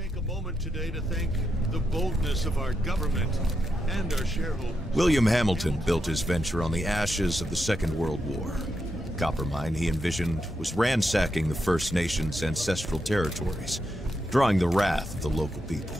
take a moment today to thank the boldness of our government and our shareholders. William Hamilton built his venture on the ashes of the Second World War. The copper mine he envisioned was ransacking the First Nations' ancestral territories, drawing the wrath of the local people.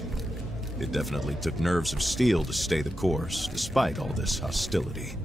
It definitely took nerves of steel to stay the course, despite all this hostility.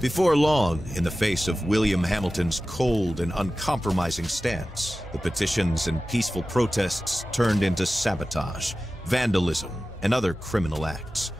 Before long, in the face of William Hamilton's cold and uncompromising stance, the petitions and peaceful protests turned into sabotage, vandalism, and other criminal acts.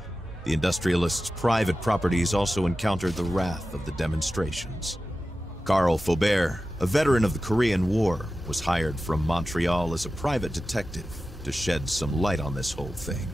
The industrialist's private properties also encountered the wrath of the demonstrations. Carl Faubert, a veteran of the Korean War, was hired from Montreal as a private detective to shed some light on this whole thing.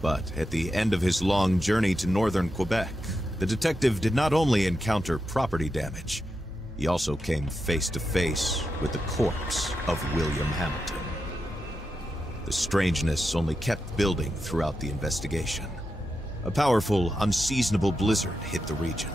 But at the end of his long journey to northern Quebec, the detective did not only encounter property damage, he also came face to face with the corpse of William Hamilton. The strangeness only kept building throughout the investigation. A powerful, unseasonable blizzard hit the region.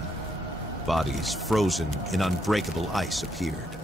Bodies frozen in unbreakable ice appeared.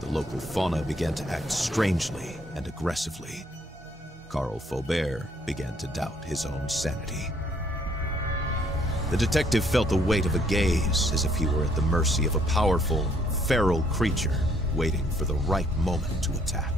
The local fauna began to act strangely and aggressively. Carl Faubert began to doubt his own sanity. The detective felt the weight of a gaze, as if he were at the mercy of a powerful, feral creature waiting for the right moment to attack.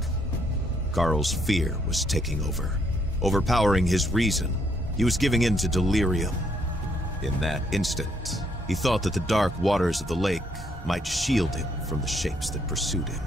Carl's fear was taking over, overpowering his reason. He was giving in to delirium. In that instant, he thought that the dark waters of the lake might shield him from the shapes that pursued him.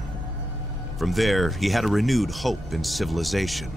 From there, he had a renewed hope in civilization,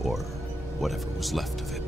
or whatever was left of it.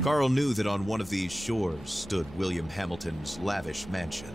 Carl knew that on one of these shores stood William Hamilton's lavish mansion,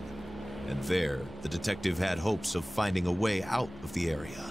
and there the detective had hopes of finding a way out of the area.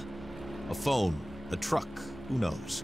A phone, a truck, who knows?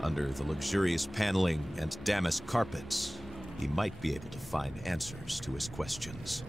Under the luxurious paneling and damask carpets, he might be able to find answers to his questions.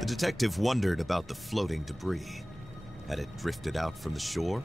The detective wondered about the floating debris. Had it drifted out from the shore,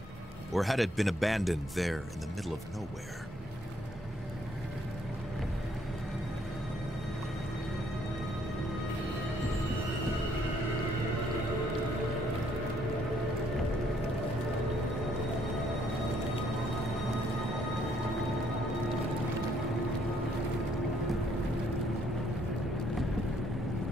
or had it been abandoned there in the middle of nowhere?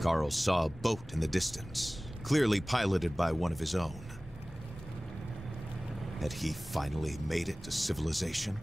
Carl saw a boat in the distance, clearly piloted by one of his own. Had he finally made it to civilization?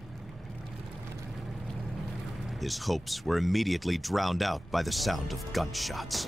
His hopes were immediately drowned out by the sound of gunshots.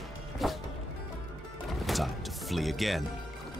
Time to flee again,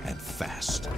and fast.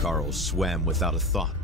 Carl swam without a thought,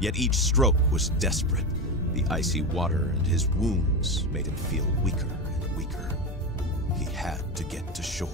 yet each stroke was desperate. The icy water and his wounds made him feel weaker and weaker. He had to get to shore.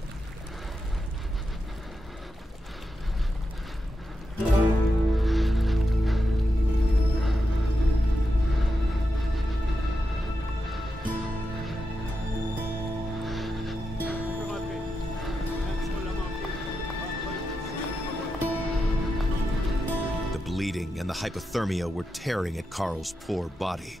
and the hypothermia were tearing at Carl's poor body.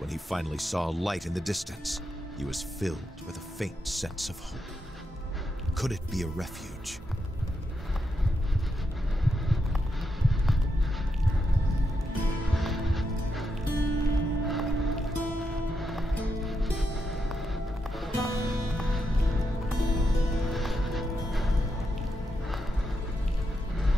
When he finally saw a light in the distance, he was filled with a faint sense of hope. Could it be a refuge?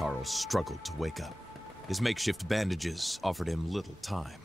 Carl struggled to wake up. His makeshift bandages offered him little time.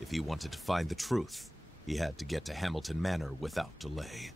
If he wanted to find the truth, he had to get to Hamilton Manor without delay.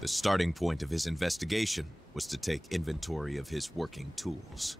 The starting point of his investigation was to take inventory of his working tools.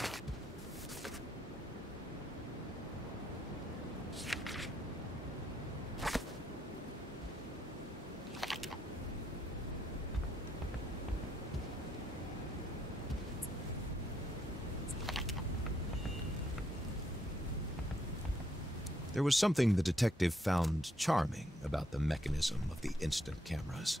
There was something the detective found charming about the mechanism of the instant cameras.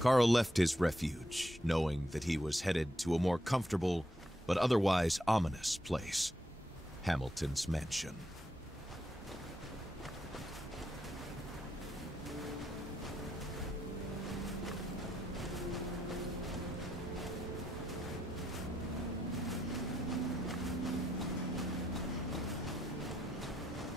Carl left his refuge, knowing that he was headed to a more comfortable, but otherwise ominous place, Hamilton's mansion.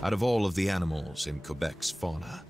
Out of all of the animals in Quebec's fauna,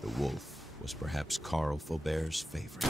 the wolf was perhaps Carl Faubert's favorite.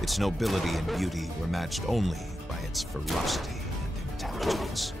Its nobility and beauty were matched only by its ferocity and intelligence.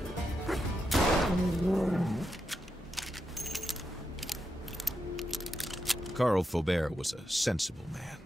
Carl Faubert was a sensible man.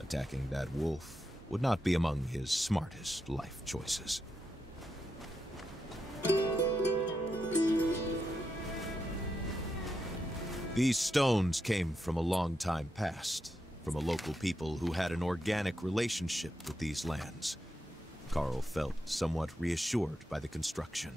Attacking that wolf would not be among his smartest life choices. These stones came from a long time past, from a local people who had an organic relationship with these lands. Carl felt somewhat reassured by the construction.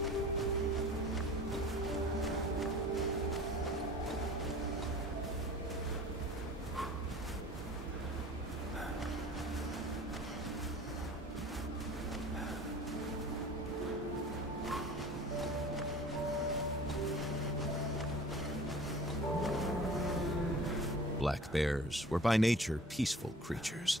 Black bears were by nature peaceful creatures.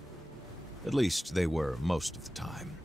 At least they were most of the time.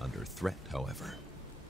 Under threat, however,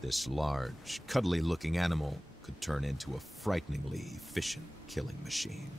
this large, cuddly-looking animal could turn into a frighteningly efficient killing machine.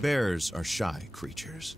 Bears are shy creatures.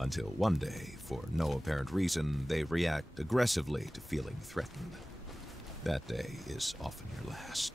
Until one day, for no apparent reason, they react aggressively to feeling threatened. That day is often your last.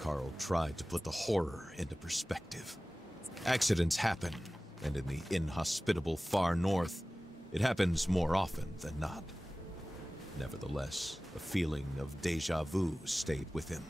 Carl tried to put the horror into perspective. Accidents happen. And in the inhospitable far north, it happens more often than not. Nevertheless, a feeling of déjà vu stayed with him,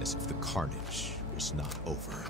as if the carnage was not over.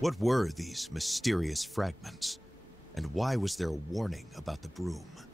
What were these mysterious fragments? And why was there a warning about the Brume?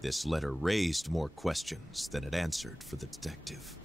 This letter raised more questions than it answered for the detective.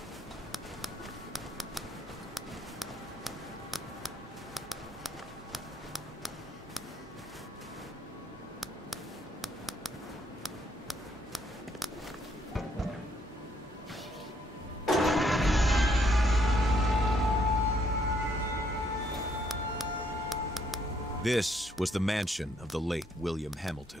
This was the mansion of the late William Hamilton.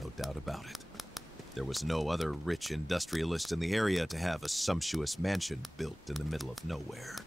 No doubt about it. There was no other rich industrialist in the area to have a sumptuous mansion built in the middle of nowhere.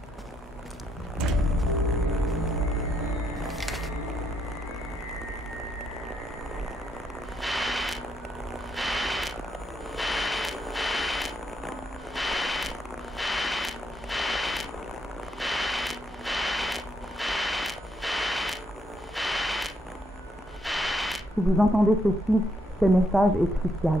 vous entendez ceci, ce message est crucial.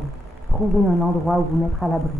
Trouvez un endroit où vous mettre à l'abri.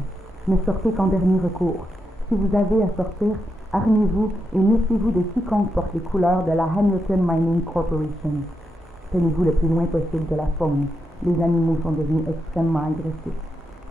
Ne sortez qu'en dernier recours. Si vous avez à sortir, armez-vous et méfiez-vous de quiconque porte les couleurs de la Hamilton Mining Corporation. Tenez-vous le plus loin possible de la faune. Les animaux sont devenus extrêmement agressifs.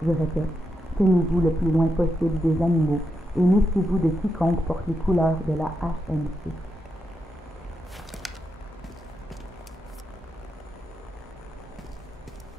Je répète, tenez-vous le plus loin possible des animaux et méfiez-vous de quiconque porte les couleurs de la HMC.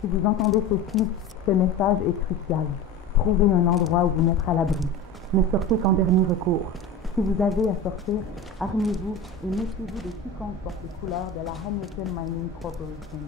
Si vous entendez ceci, ce message est crucial. Trouvez un endroit où vous mettre à l'abri. Ne sortez qu'en dernier recours. Si vous avez à sortir, armez-vous et méfiez-vous de quiconque porte les couleurs de la Hamilton Mining Corporation.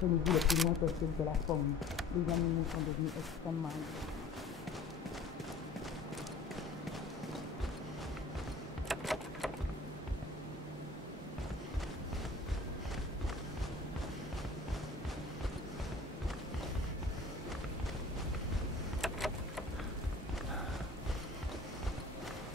Tenez-vous le plus loin possible de la faune. Les animaux sont devenus extrêmement agressifs.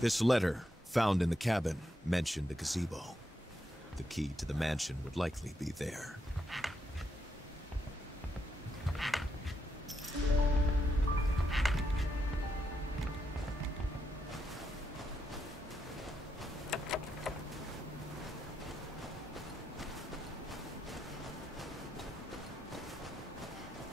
This letter, found in the cabin, mentioned a gazebo. The key to the mansion would likely be there.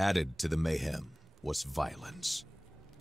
Added to the mayhem was violence.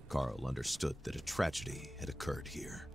Carl understood that a tragedy had occurred here.